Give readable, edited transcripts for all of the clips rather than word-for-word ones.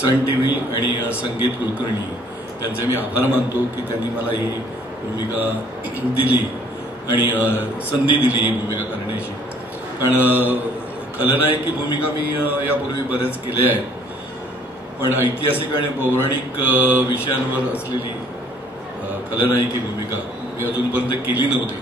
सन TV आणि संगीत कुलकर्णी त्यांचे मी आभार मानतो की त्यांनी मला ही भूमिका दिली आणि संधी दिली ही भूमिका करण्याची। कारण खलनायकी भूमिका मी यापूर्वी बऱ्याच केल्या आहेत, पण ऐतिहासिक आणि पौराणिक विषयांवर असलेली खलनायकी भूमिका मी अजूनपर्यंत केली नव्हती।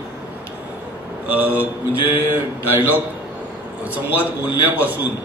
म्हणजे डायलॉग संवाद बोलण्यापासून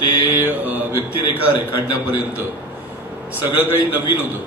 ते व्यक्तिरेखा रेखाटण्यापर्यंत सगळं काही नवीन होतं,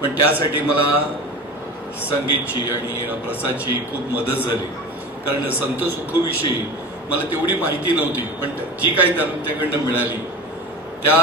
पण त्यासाठी मला संगीतची आणि प्रसादची खूप मदत झाली। कारण संत सुखविषयी मला तेवढी माहिती नव्हती, पण जी काही त्यांच्याकडनं मिळाली त्या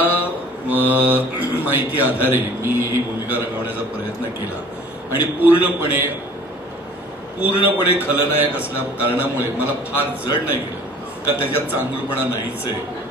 माहिती आधारे मी ही भूमिका रंगवण्याचा प्रयत्न केला आणि पूर्णपणे खलनायक असल्या कारणामुळे मला फार जड नाही गेलं का त्याच्यात चांगुलपणा नाहीच आहे।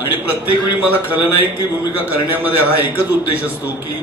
आणि प्रत्येक वेळी मला खलनायकी भूमिका करण्यामध्ये हा एकच उद्देश असतो की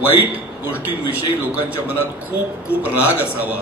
वाईट गोष्टींविषयी लोकांच्या मनात खूप खूप राग असावा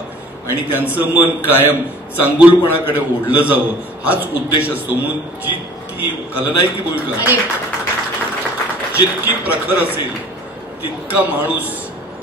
आणि त्यांचं मन कायम चांगुलपणाकडे ओढलं जावं, हाच उद्देश असतो। म्हणून जी ती खलनायकी भूमिका जितकी प्रखर असेल तितका माणूस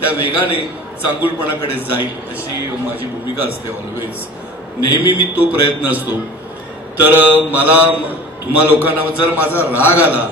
त्या वेगाने चांगुलपणाकडे जाईल अशी माझी भूमिका असते ऑलवेज। नेहमी मी तो प्रयत्न असतो। तर मला तुम्हा लोकांना जर माझा राग आला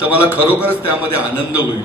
तर मला खरोखरच त्यामध्ये आनंद होईल,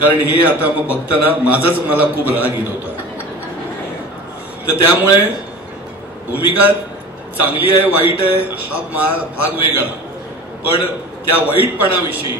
कारण हे आता मग बघताना माझाच मला खूप राग येत होता। तर त्यामुळे भूमिका चांगली आहे वाईट आहे हा भाग वेगळा, पण त्या वाईटपणाविषयी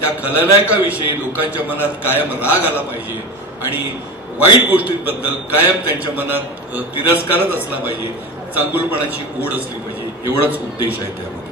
त्या खलनायकाविषयी लोकांच्या मनात कायम राग आला पाहिजे आणि वाईट गोष्टींबद्दल कायम त्यांच्या मनात तिरस्कारच असला पाहिजे, चांगुलपणाची ओढ असली पाहिजे, एवढाच उद्देश आहे त्यामध्ये।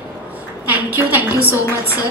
Thank you so much sir.